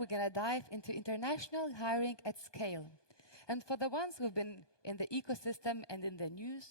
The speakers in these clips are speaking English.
we're going to dive into international hiring at scale. And for the ones who've been in the ecosystem and in the news,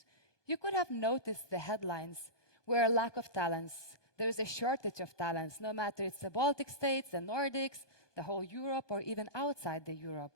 you could have noticed the headlines. We're a lack of talents. There is a shortage of talents, no matter it's the Baltic states, the Nordics, the whole Europe, or even outside the Europe.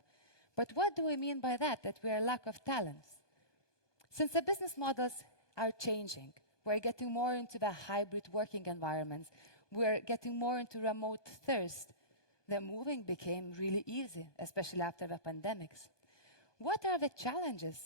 But what do we mean by that we're a lack of talents? Since the business models are changing, we're getting more into the hybrid working environments, we're getting more into remote thirst, the moving became really easy, especially after the pandemics. What are the challenges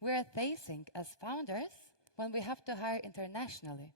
we're facing as founders when we have to hire internationally?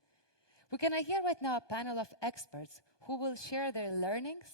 We're going to hear right now a panel of experts who will share their learnings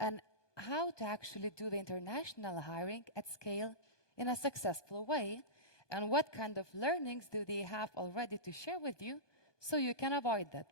and how to actually do the international hiring at scale in a successful way, and what kind of learnings do they have already to share with you so you can avoid that.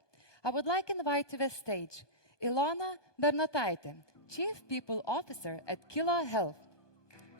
I would like to invite to the stage Ilona Bernotaitė, Chief People Officer at Kilo Health.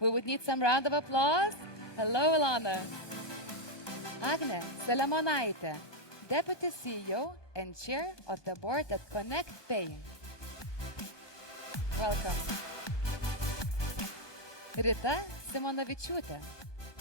We would need some round of applause. Hello, Ilona. Agnė Selemonaitė, Deputy CEO and Chair of the Board at ConnectPay. Welcome. Rita Simonavičiūtė,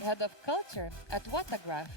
Head of Culture at Whatagraph.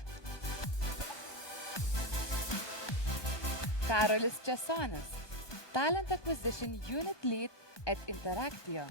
Karolis Česonis, Talent Acquisition Unit Lead at Interactio.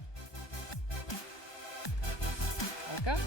Welcome.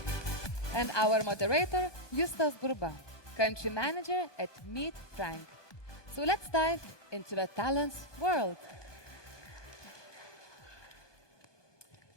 And our moderator, Justas Burba, Country Manager at MeetFrank. So let's dive into the talents world.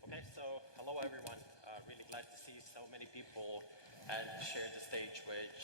Okay, so hello everyone. Really glad to see so many people and share the stage with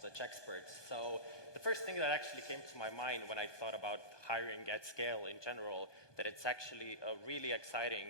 such experts. So the first thing that actually came to my mind when I thought about hiring at scale in general, that it's actually a really exciting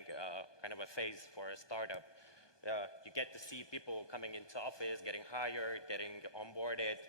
kind of a phase for a startup. You get to see people coming into office, getting hired, getting onboarded,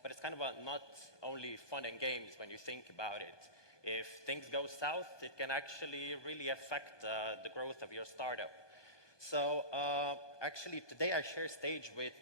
but it's kind of not only fun and games when you think about it. If things go south, it can actually really affect the growth of your startup. So actually today I share stage with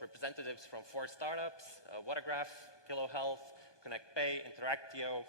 representatives from 4 startups, Whatagraph, Kilo Health, ConnectPay, Interactio,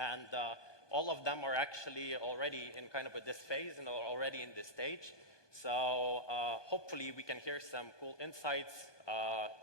and all of them are actually already in kind of this phase and are already in this stage. So hopefully we can hear some cool insights,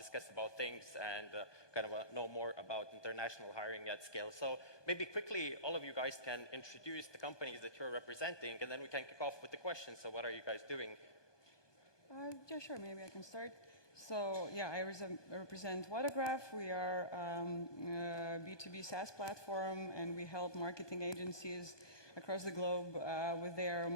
discuss about things, and kind of know more about international hiring at scale. So maybe quickly, all of you guys can introduce the companies that you're representing, and then we can kick off with the questions. So what are you guys doing? Yeah, sure, maybe I can start. So yeah, I represent Whatagraph. We are a B2B SaaS platform, and we help marketing agencies across the globe with their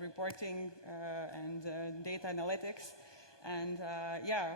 reporting and data analytics. And yeah,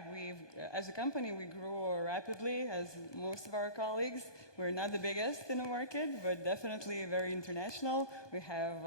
as a company, we grew rapidly, as most of our colleagues. We're not the biggest in the market, but definitely very international. We have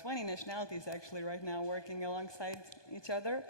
20 nationalities actually right now working alongside each other.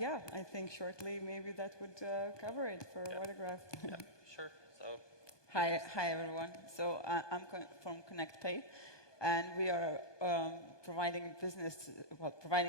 Yeah, I think shortly maybe that would cover it for Whatagraph. Yeah, sure. So Hi everyone. So I'm from ConnectPay, and we are providing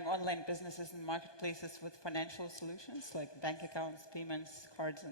online businesses and marketplaces with financial solutions like bank accounts, payments, cards,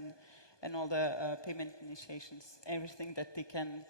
and all the payment initiations, everything that they can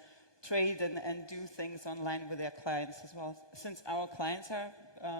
trade and do things online with their clients as well. Since our clients are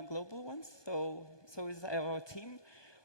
global ones, so is our team.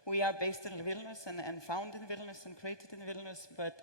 We are based in Vilnius and founded in Vilnius and created in Vilnius, but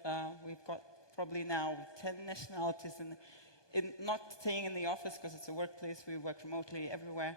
we've got probably now 10 nationalities in not staying in the office because it's a workplace. We work remotely everywhere.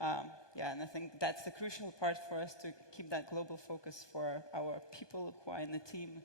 Yeah, and I think that's the crucial part for us to keep that global focus for our people who are in the team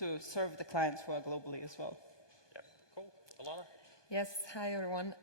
to serve the clients who are globally as well. yeah, cool. Ilona? Yes, hi everyone.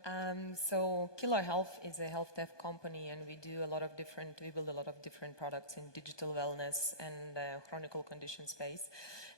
So Kilo Health is a health tech company, and we build a lot of different products in digital wellness and chronic condition space.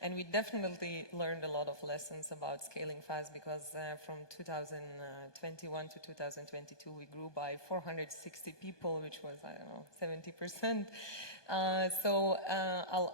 And we definitely learned a lot of lessons about scaling fast, because from 2021 to 2022, we grew by 460 people, which was, I don't know, 70%. So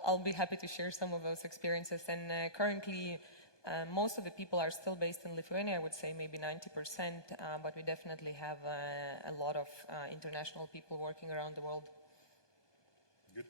I'll be happy to share some of those experiences. And currently, most of the people are still based in Lithuania, I would say maybe 90%, but we definitely have a lot of international people working around the world. Good.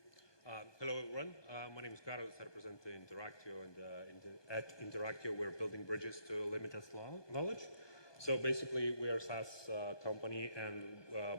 Hello everyone, my name is Karolis, I represent Interactio, and at Interactio we're building bridges to limitless knowledge. So basically, we are a SaaS company, and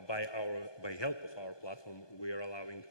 by help of our platform, we are allowing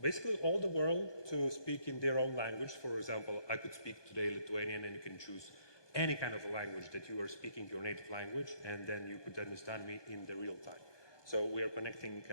basically all the world to speak in their own language. For example, I could speak today Lithuanian, and you can choose any kind of a language that you are speaking, your native language, and then you could understand me in the real time. So we are connecting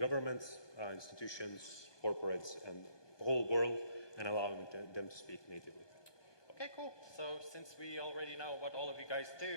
governments, institutions, corporates, and the whole world, and allowing them to speak natively. Okay, cool. So since we already know what all of you guys do,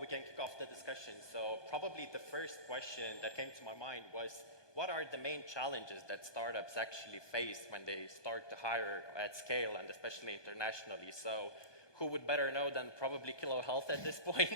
we can kick off the discussion. So probably the first question that came to my mind was, what are the main challenges that startups actually face when they start to hire at scale, and especially internationally? So who would better know than probably Kilo Health at this point?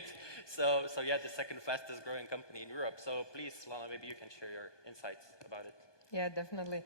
So yeah, the second fastest growing company in Europe. So please, Ilona, maybe you can share your insights about it. Yeah, definitely.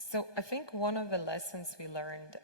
So I think one of the lessons we learned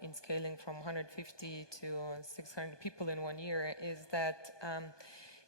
in scaling from 150 to 600 people in 1 year is that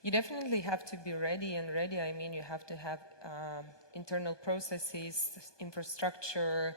you definitely have to be ready, and ready, I mean you have to have internal processes, infrastructure,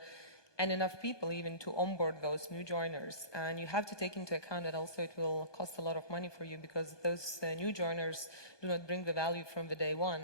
and enough people even to onboard those new joiners. And you have to take into account that also it will cost a lot of money for you, because those new joiners do not bring the value from the day one.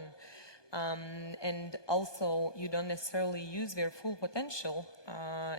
And also you don't necessarily use their full potential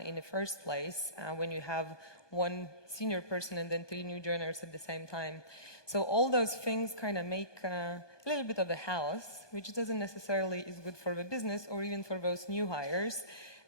in the first place when you have one senior person and then 3 new joiners at the same time. So all those things kind of make a little bit of a house, which doesn't necessarily is good for the business or even for those new hires.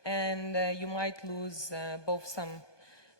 And you might lose both some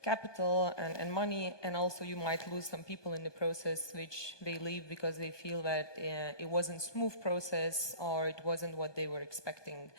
capital and money, and also you might lose some people in the process, which they leave because they feel that it wasn't a smooth process or it wasn't what they were expecting.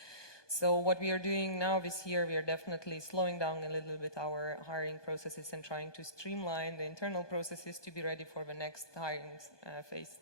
So what we are doing now this year, we are definitely slowing down a little bit our hiring processes and trying to streamline the internal processes to be ready for the next hiring phase.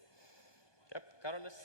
Yep, Karolis?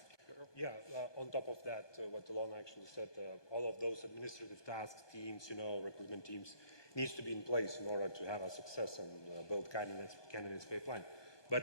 Yeah, on top of that, what Ilona actually said, all of those administrative tasks, teams, recruitment teams, needs to be in place in order to have a success and build candidates pipeline. But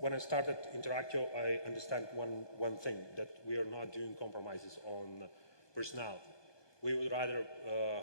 when I started Interactio, I understand one thing, that we are not doing compromises on personality. We would rather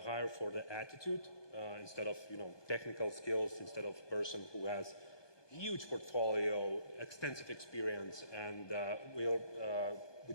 hire for the attitude instead of technical skills, instead of a person who has huge portfolio, extensive experience, and we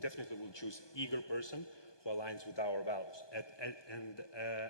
definitely will choose eager person who aligns with our values. And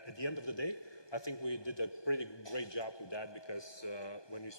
at the end of the day, I think we did a pretty great job with that, because when you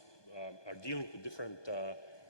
are dealing with different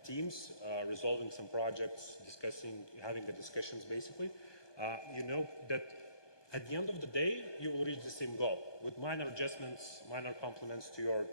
teams, resolving some projects, having the discussions basically, you know that at the end of the day, you will reach the same goal with minor adjustments, minor compliments to your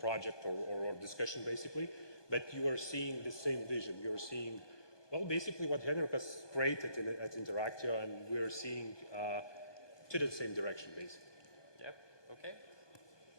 project or discussion basically, but you are seeing the same vision. You are seeing, well, basically what Henrik has created at Interactio, and we are seeing to the same direction basically. Yep, okay.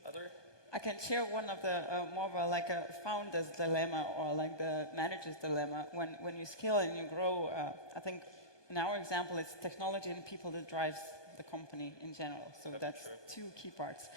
Other? I can share one of the more of a founder's dilemma, or like the manager's dilemma. When you scale and you grow, I think in our example, it's technology and people that drives the company in general. So that's two key parts.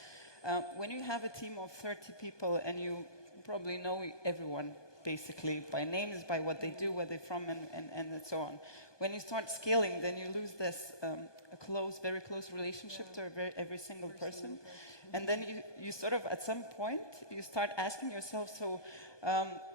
When you have a team of 30 people and you probably know everyone basically by names, by what they do, where they're from, and so on. When you start scaling, then you lose this very close relationship to every single person. And then you sort of, at some point, you start asking yourself, so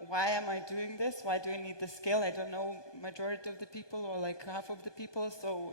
why am I doing this? Why do I need the scale? I don't know majority of the people, or like half of the people. So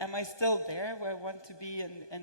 am I still there where I want to be? And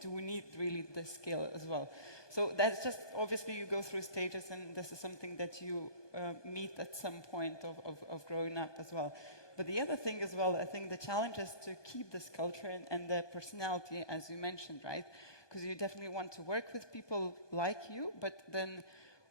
do we need really the scale as well? So that's just, obviously you go through stages, and this is something that you meet at some point of growing up as well. But the other thing as well, I think the challenge is to keep this culture and the personality, as you mentioned, right? Because you definitely want to work with people like you, but then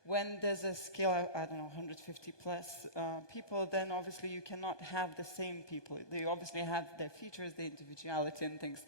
when there's a scale, I don't know, 150 plus people, then obviously you cannot have the same people. They obviously have their features, their individuality and things.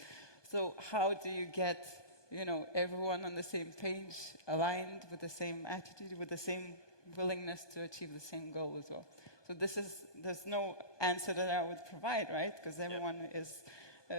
So how do you get, everyone on the same page, aligned with the same attitude, with the same willingness to achieve the same goal as well? So there's no answer that I would provide, right? Because everyone is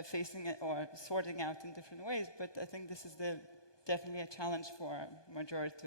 facing it or sorting out in different ways. But I think this is definitely a challenge for a majority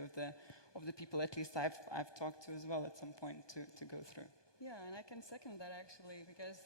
of the people, at least I've talked to as well at some point, to go through. Yeah, and I can second that actually, because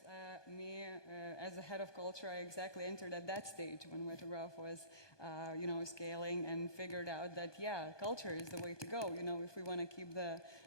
me, as a head of culture, I exactly entered at that stage when Whatagraph was, scaling and figured out that, yeah, culture is the way to go. If we want to keep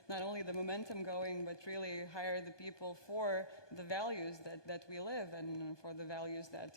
not only the momentum going, but really hire the people for the values that we live and for the values that,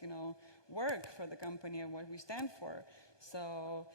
work for the company and what we stand for. So,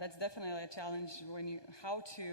that's definitely a challenge how to,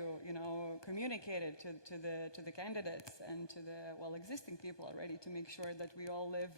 communicate it to the candidates and to the, existing people already, to make sure that we all live,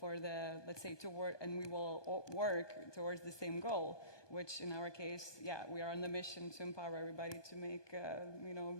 for the, let's say, and we will work towards the same goal, which in our case, we are on the mission to empower everybody to make,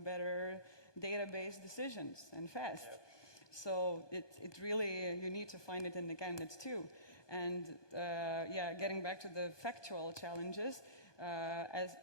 better database decisions and fast. Yeah. So it really, you need to find it in the candidates too. And getting back to the factual challenges,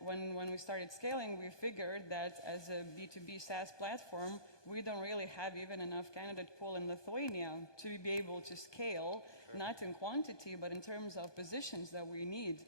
when we started scaling, we figured that as a B2B SaaS platform, we don't really have even enough candidate pool in Lithuania to be able to scale, not in quantity, but in terms of positions that we need.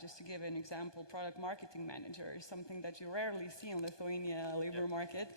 Just to give an example, product marketing manager is something that you rarely see in Lithuania labor market.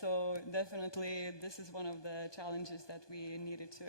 So definitely this is one of the challenges that we needed to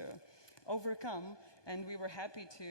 overcome. And we were happy to,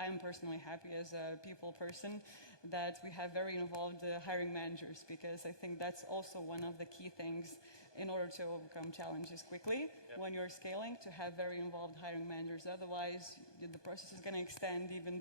I'm personally happy as a people person that we have very involved hiring managers, because I think that's also one of the key things in order to overcome challenges quickly when you're scaling, to have very involved hiring managers. Otherwise, the process is going to extend even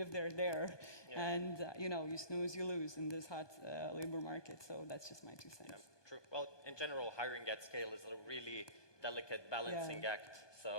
if they're there. And, you snooze, you lose in this hot labor market. So that's just my 2 cents. Yeah, true. Well, in general, hiring at scale is a really delicate balancing act. So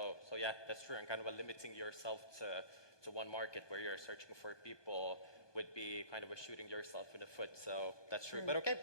that's true. And kind of limiting yourself to one market where you're searching for people would be kind of shooting yourself in the foot. So that's true. But okay,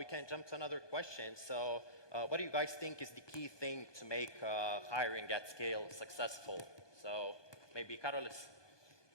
we can jump to another question. So what do you guys think is the key thing to make hiring at scale successful? So maybe Karolis.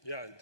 Yeah, and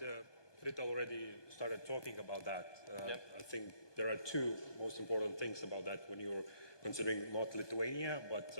Rita already started talking about that. I think there are 2 most important things about that when you're considering not Lithuania, but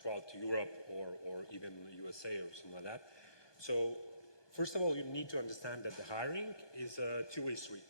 throughout Europe or even USA or something like that. So first of all, you need to understand that the hiring is a 2-way street.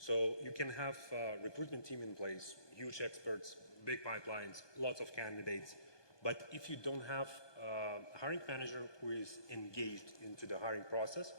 So you can have a recruitment team in place, huge experts, big pipelines, lots of candidates. But if you don't have a hiring manager who is engaged into the hiring process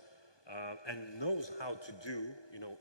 and knows how to do,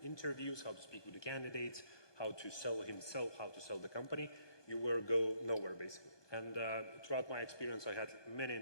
interviews, how to speak with the candidates, how to sell himself, how to sell the company, you will go nowhere basically. And throughout my experience, I had many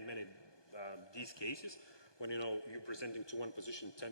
these cases when you're presenting to one position 10,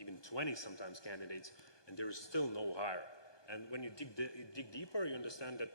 even 20 sometimes candidates, and there is still no hire. And when you dig deeper, you understand that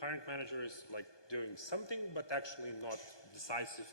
hiring manager is like doing something, but actually not decisive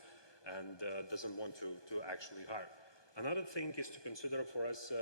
and doesn't want to actually hire. Another thing is to consider for us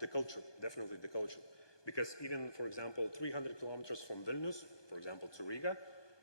the culture, definitely the culture. Because even, for example, 300 kilometers from Vilnius, for example, to Riga,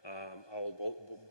our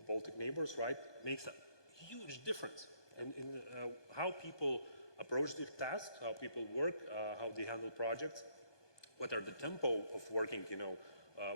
Baltic neighbors, right, makes a huge difference in how people approach their tasks, how people work, how they handle projects, what are the tempo of working,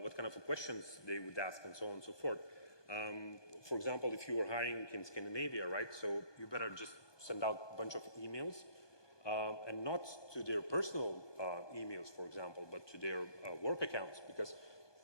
what kind of questions they would ask, and so on and so forth. For example, if you were hiring in Scandinavia, right, so you better just send out a bunch of emails, and not to their personal emails, for example, but to their work accounts, because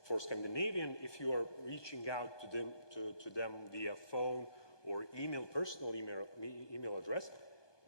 for Scandinavian, if you are reaching out to them via phone or personal email address,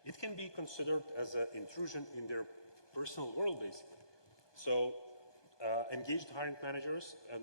it can be considered as an intrusion in their personal world, basically. So engaged hiring managers and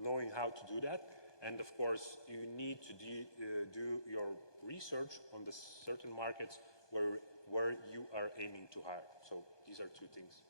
knowing how to do that, and of course you need to do your research on the certain markets where you are aiming to hire. So these are 2 things.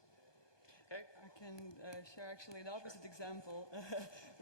I can share actually the opposite example,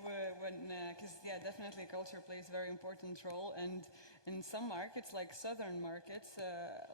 because definitely culture plays a very important role, and in some markets, like southern markets,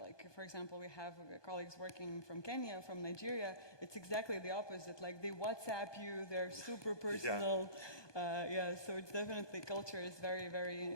like for example, we have colleagues working from Kenya, from Nigeria, it's exactly the opposite, like they WhatsApp you, they're super personal, so it's definitely, culture is very, very,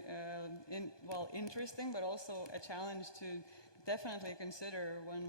interesting, but also a challenge to definitely consider when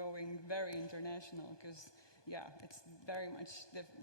going very international, because it's very much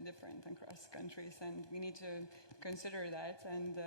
different across countries, and we need to consider that and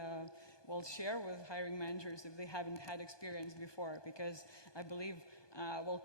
share with hiring managers if they haven't had experience before, because I believe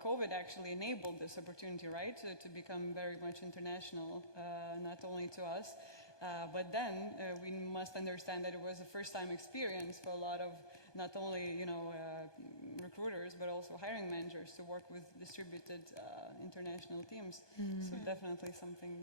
COVID actually enabled this opportunity, right, to become very much international, not only to us, But then we must understand that it was a first-time experience for a lot of not only recruiters but also hiring managers to work with distributed international teams. So definitely something,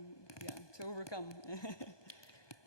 to overcome.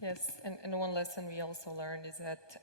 Yes, and one lesson we also learned is that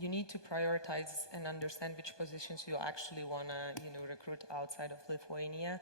you need to prioritize and understand which positions you actually want to recruit outside of Lithuania.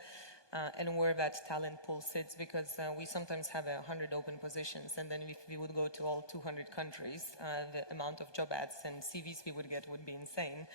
And where that talent pool sits, because we sometimes have 100 open positions, and then if we would go to all 200 countries, the amount of job ads and CVs we would get would be insane.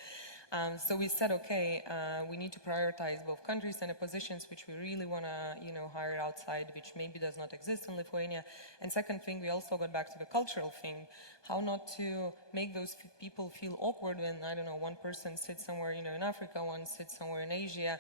So we said, okay, we need to prioritize both countries and the positions which we really want to, hire outside, which maybe does not exist in Lithuania. And second thing, we also got back to the cultural thing, how not to make those people feel awkward when, I don't know, one person sits somewhere, in Africa, one sits somewhere in Asia.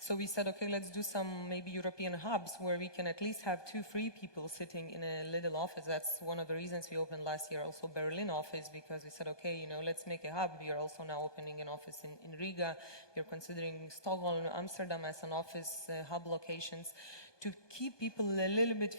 So we said, okay, let's do some maybe European hubs where we can at least have 2-3 people sitting in a little office. That's one of the reasons we opened last year also Berlin office, because we said, okay, let's make a hub. We are also now opening an office in Riga. We're considering Stockholm, Amsterdam as an office hub locations to keep people a little bit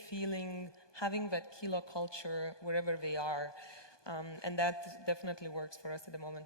having that Kilo culture wherever they are. And that definitely works for us at the moment.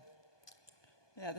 Yeah,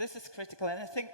this is critical, and I think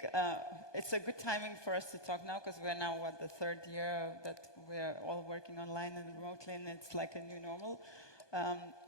it's a good timing for us to talk now, because we're now the third year that we're all working online and remotely, and it's like a new normal.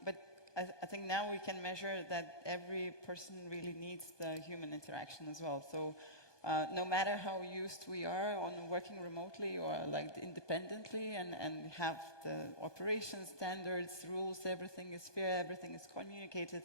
But I think now we can measure that every person really needs the human interaction as well. So no matter how used we are on working remotely or like independently, and have the operations standards, rules, everything is fair, everything is communicated.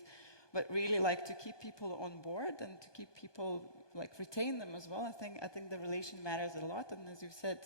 But really like to keep people on board and to keep people, like retain them as well. I think the relation matters a lot. And as you said,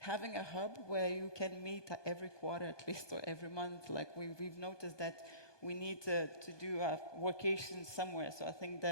having a hub where you can meet every quarter at least, or every month, like we've noticed that we need to do a workation somewhere. So I think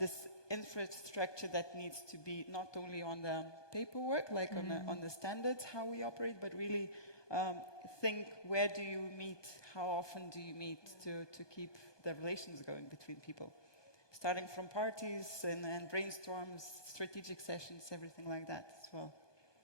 this infrastructure that needs to be not only on the paperwork, like on the standards, how we operate, but really think, where do you meet, how often do you meet to keep the relations going between people, starting from parties and brainstorms, strategic sessions, everything like that as well.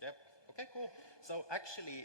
Yep. Okay, cool. So actually,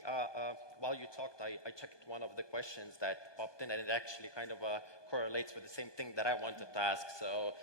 while you talked, I checked one of the questions that popped in, and it actually kind of correlates with the same thing that I wanted to ask. So,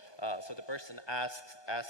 so the person asked, let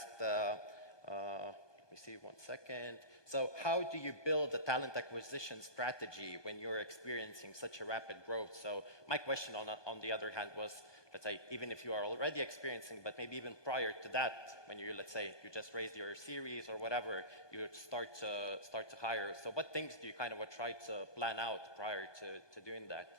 me see, 1 second. So how do you build a talent acquisition strategy when you're experiencing such a rapid growth? So my question on the other hand was, let's say, even if you are already experiencing, but maybe even prior to that, when you, let's say, you just raised your series or whatever, you start to hire. So what things do you kind of try to plan out prior to doing that?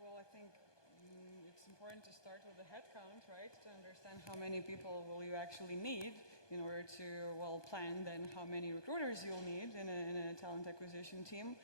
Well, I think it's important to start with the headcount, right? To understand how many people will you actually need in order to, plan then how many recruiters you'll need in a talent acquisition team.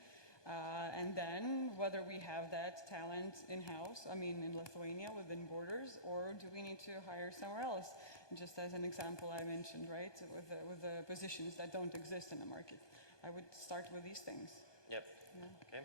And then whether we have that talent in-house, in Lithuania, within borders, or do we need to hire somewhere else? And just as an example I mentioned, right, with the positions that don't exist in the market. I would start with these things. Yep. Yeah. Okay.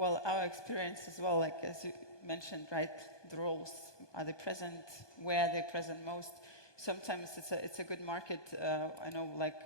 Well, our experience as well, like as you mentioned, right, the roles, are they present, where are they present most? Sometimes it's a good market. I know, like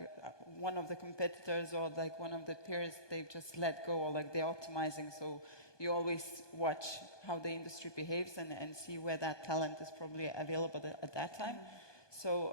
one of the competitors or like one of the peers, they've just let go, or like they're optimizing. So you always watch how the industry behaves and see where that talent is probably available at that time. So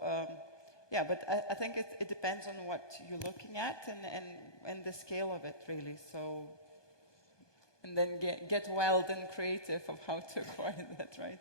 yeah, but I think it depends on what you're looking at and the scale of it really. So, and then get wild and creative of how to acquire that, right?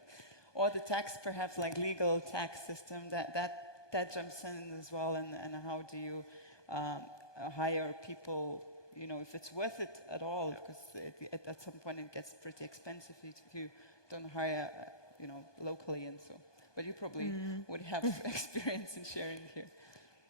Or the tax, perhaps like legal tax system that jumps in as well, and how do you hire people, if it's worth it at all, because at some point it gets pretty expensive if you don't hire, locally and so. But you probably would have experience in sharing here.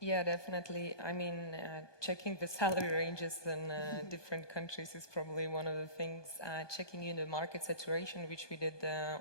Yeah, definitely. Checking the salary ranges in different countries is probably one of the things. Checking in the market saturation, which we did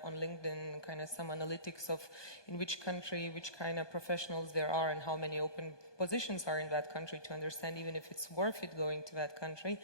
on LinkedIn, kind of some analytics of in which country, which kind of professionals there are and how many open positions are in that country to understand even if it's worth it going to that country.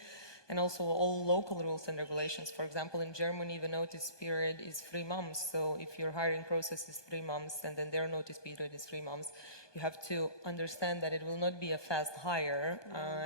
And also all local rules and regulations. For example, in Germany, the notice period is 3 months. So if your hiring process is 3 months and then their notice period is 3 months, you have to understand that it will not be a fast hire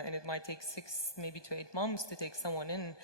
and it might take 6, maybe to 8 months to take someone in.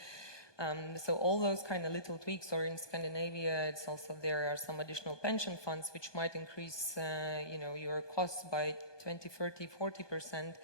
So all those kind of little tweaks, or in Scandinavia, it's also there are some additional pension funds which might increase, your costs by 20, 30, 40%.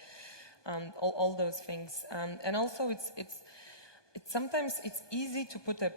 All those things, and also it's sometimes it's easy to put a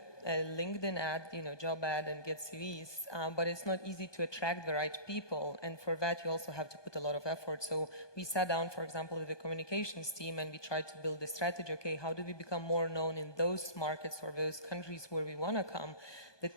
LinkedIn ad, job ad, and get CVs, but it's not easy to attract the right people, and for that you also have to put a lot of effort. So we sat down, for example, with the communications team, and we tried to build a strategy. Okay, how do we become more known in those markets or those countries where we want to come, that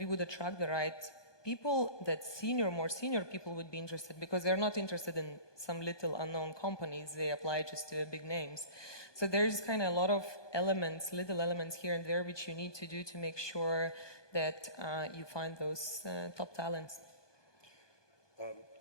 we would attract the right people, that more senior people would be interested, because they're not interested in some little unknown companies. They apply just to big names. So there's kind of a lot of elements, little elements here and there, which you need to do to make sure that you find those top talents.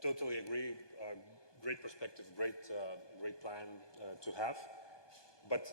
Totally agree. Great perspective, great plan to have. But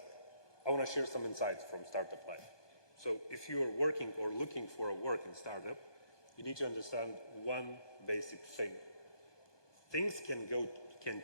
I want to share some insights from startup life. So if you are working or looking for a work in startup, you need to understand one basic thing. Things can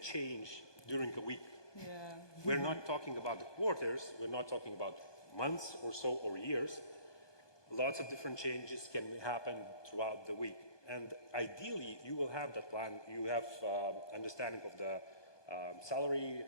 change during a week. Yeah. We're not talking about the quarters, we're not talking about months or so or years. Lots of different changes can happen throughout the week. And ideally, you will have that plan. You have understanding of the salary,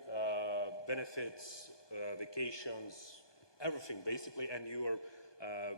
benefits, vacations, everything basically, and you are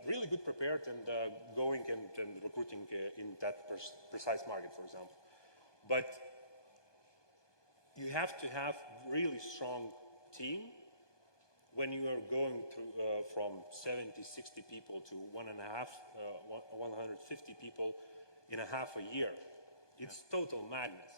really good prepared and going and recruiting in that precise market, for example. But you have to have really strong team when you are going through from 70, 60 people to 150 people in a half a year. It's total madness.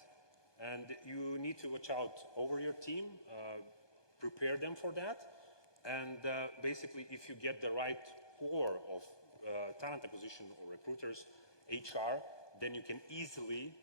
And you need to watch out over your team, prepare them for that. And basically, if you get the right core of talent acquisition or recruiters, HR, then you can easily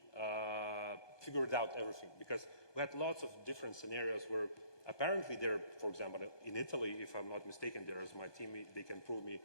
figure it out everything. Because we had lots of different scenarios where apparently there, for example, in Italy, if I'm not mistaken, there is my team, they can prove me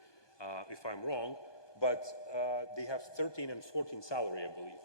if I'm wrong, but they have 13 and 14 salary, I believe.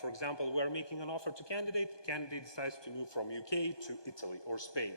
For example, we're making an offer to candidate decides to move from UK to Italy or Spain.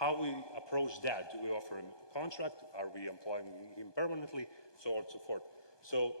How we approach that? Do we offer him a contract? Are we employing him permanently? So on and so forth. So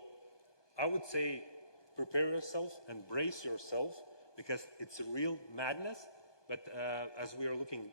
I would say prepare yourself and brace yourself, because it's a real madness. But as we are looking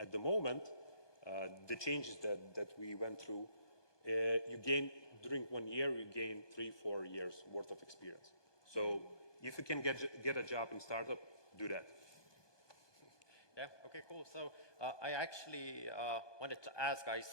at the moment, the changes that we went through, you gain, during 1 year, you gain 3-4 years worth of experience. So if you can get a job in startup, do that. Yeah, okay, cool. So I actually wanted to ask guys,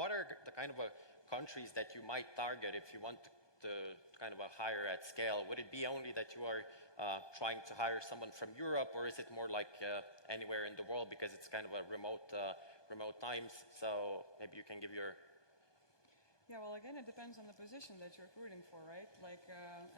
what are the kind of countries that you might target if you want to kind of hire at scale? Would it be only that you are trying to hire someone from Europe, or is it more like anywhere in the world, because it's kind of a remote times? So maybe you can give your... Yeah, well, again, it depends on the position that you're recruiting for, right? Like,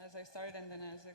as I started, and then as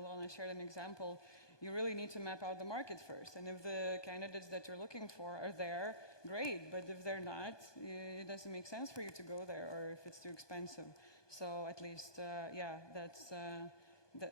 Ilona shared an example, you really need to map out the market first. And if the candidates that you're looking for are there, great. But if they're not, it doesn't make sense for you to go there, or if it's too expensive. So at least, yeah,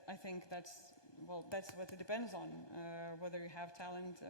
I think that's what it depends on, whether you have talent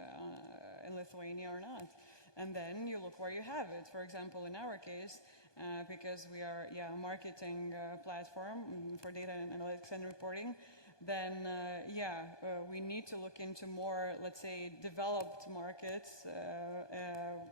in Lithuania or not. And then you look where you have it. For example, in our case, because we are a marketing platform for data analytics and reporting, then we need to look into more, let's say, developed markets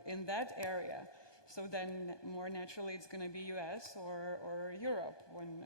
in that area. So then more naturally it's going to be US or Europe when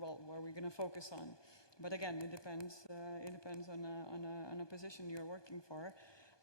where we're going to focus on. But again, it depends on a position you're working for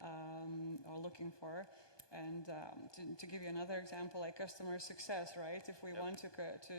or looking for. And to give you another example, like customer success, right? If we want to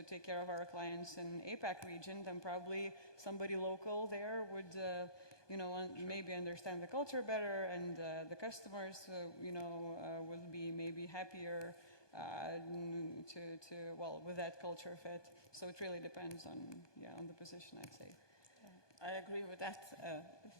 take care of our clients in APAC region, then probably somebody local there would, maybe understand the culture better, and the customers, would be maybe happier with that culture fit. So it really depends on the position, I'd say. I agree with that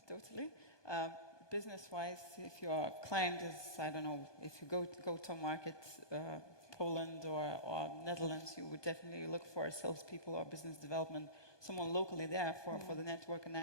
totally. business-wise, if your client is, I don't know, if you go to a market, Poland or Netherlands, you would definitely look for salespeople or business development, someone locally there for the network and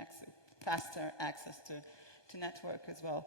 faster access to network as well.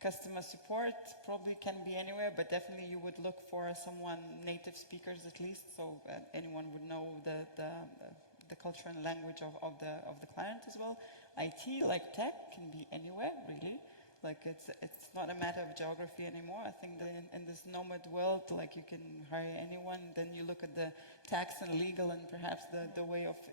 Customer support probably can be anywhere, but definitely you would look for someone native speakers at least, so anyone would know the culture and language of the client as well. IT, like tech, can be anywhere really. Like it's not a matter of geography anymore. I think that in this nomad world, like you can hire anyone. Then you look at the tax and legal and perhaps the way of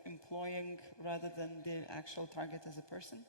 employing rather than the actual target as a person.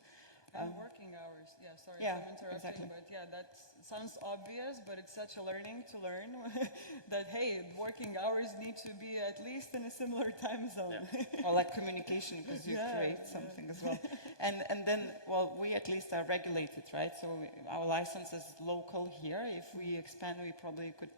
And working hours, yeah, sorry Yeah, if I'm interrupting, exactly. but yeah, that sounds obvious, but it's such a learning to learn that, hey, working hours need to be at least in a similar time zone. Or like communication, because you create something as well. And then, well, we at least are regulated, right? So our license is local here. If we expand, we probably could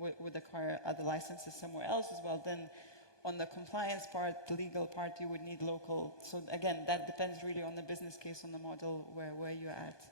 would acquire other licenses somewhere else as well. Then on the compliance part, the legal part, you would need local. So again, that depends really on the business case, on the model where you're at.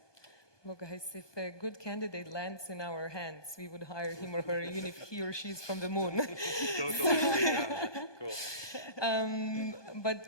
Well, guys, if a good candidate lands in our hands, we would hire him or her even if he or she is from the moon. But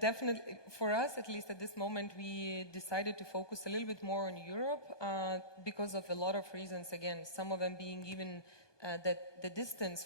definitely, for us, at least at this moment, we decided to focus a little bit more on Europe because of a lot of reasons. Again, some of them being even that the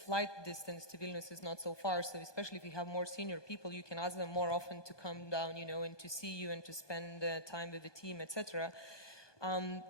flight distance to Vilnius is not so far. So especially if you have more senior people, you can ask them more often to come down, and to see you and to spend time with the team, etc.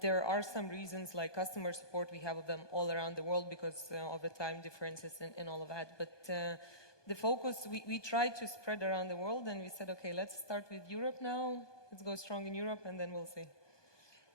There are some reasons like customer support. We have them all around the world because of the time differences and all of that. But the focus, we tried to spread around the world, and we said, okay, let's start with Europe now. Let's go strong in Europe, and then we'll see.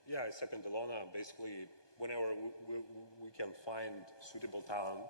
Yeah, I second Ilona. Basically, whenever we can find suitable talent,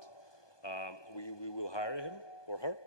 we will hire him or her.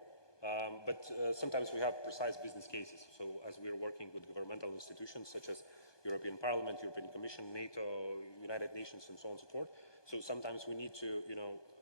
But sometimes we have precise business cases. So as we're working with governmental institutions such as European Parliament, European Commission, NATO, United Nations, and so on and so forth. So sometimes we need to,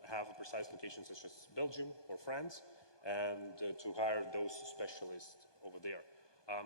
have a precise location such as Belgium or France, and to hire those specialists over there.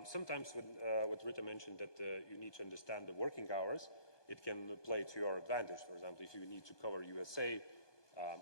Sometimes what Rita mentioned that you need to understand the working hours, it can play to your advantage. For example, if you need to cover USA,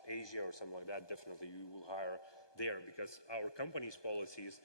Asia or something like that, definitely you will hire there because our company's policy is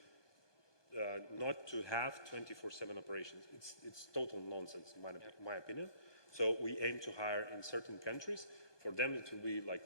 not to have 24/7 operations. It's total nonsense in my opinion. So we aim to hire in certain countries. For them it will be like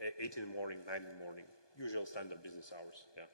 8 in the morning, 9 in the morning, usual standard business hours. Yeah.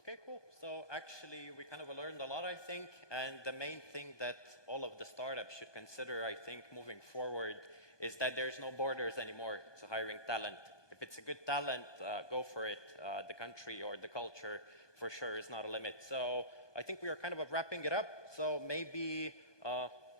Okay, cool. So actually we kind of learned a lot, I think, and the main thing that all of the startups should consider, I think, moving forward is that there's no borders anymore to hiring talent. If it's a good talent, go for it. The country or the culture for sure is not a limit. So I think we are kind of wrapping it up. So maybe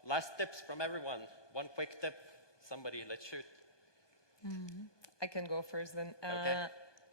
last tips from everyone. One quick tip. Somebody, let's shoot. I can go first then. Okay.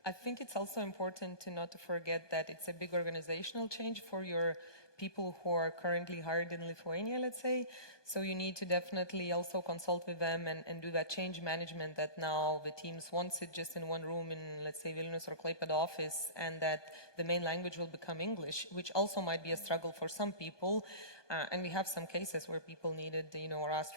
I think it's also important to not to forget that it's a big organizational change for your people who are currently hired in Lithuania, let's say. So you need to definitely also consult with them and do that change management that now the teams won't sit just in one room in, let's say, Vilnius or Klaipėda office, and that the main language will become English, which also might be a struggle for some people. And we have some cases where people needed, or asked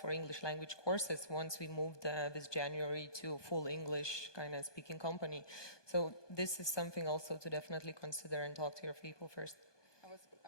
for English language courses once we moved this January to full English kind of speaking company. So this is something also to definitely consider and talk to your people first.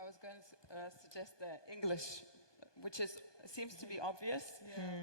I was going to suggest the English, which seems to be obvious,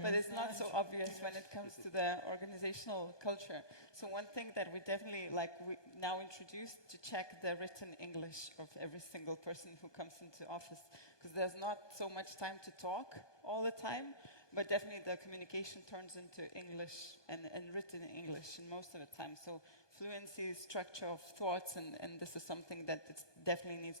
but it's not so obvious when it comes to the organizational culture. So one thing that we definitely we now introduced to check the written English of every single person who comes into office, because there's not so much time to talk all the time, but definitely the communication turns into English and written English in most of the time. So fluency, structure of thoughts, and this is something that definitely needs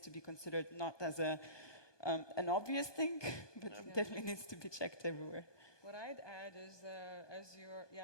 to be considered not as an obvious thing, but definitely needs to be checked everywhere. What I'd add is,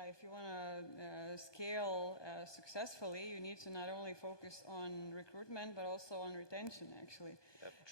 if you want to scale successfully, you need to not only focus on recruitment, but also on retention, actually.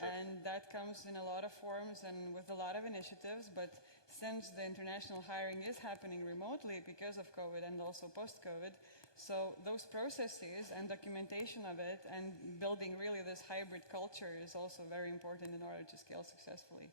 And that comes in a lot of forms and with a lot of initiatives, but since the international hiring is happening remotely because of COVID and also post-COVID, so those processes and documentation of it and building really this hybrid culture is also very important in order to scale successfully.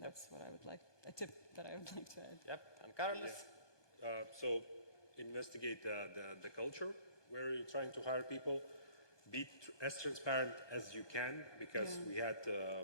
That's what I would like, a tip that I would like to add. Yep. And Karolis? So investigate the culture where you're trying to hire people. Be as transparent as you can, because we had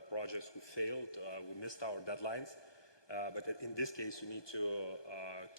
projects who failed, we missed our deadlines. But in this case, you need to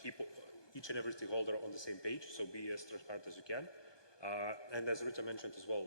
keep each and every stakeholder on the same page, so be as transparent as you can. And as Rita mentioned as well,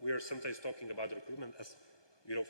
we are sometimes talking about recruitment as,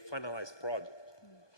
finalized product.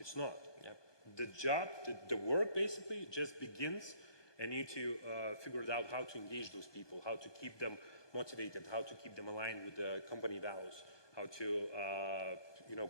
It's not. Yep. The job, the work basically just begins, and you need to figure out how to engage those people, how to keep them motivated, how to keep them aligned with the company values, how to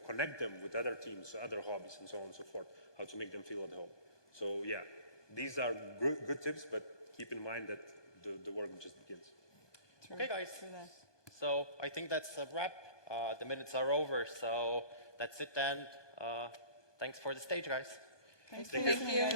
connect them with other teams, other hobbies, and so on and so forth, how to make them feel at home. So yeah, these are good tips, but keep in mind that the work just begins. Okay, guys. So I think that's a wrap. The minutes are over, so that's it then. Thanks for the stage, guys. Thank Thank you.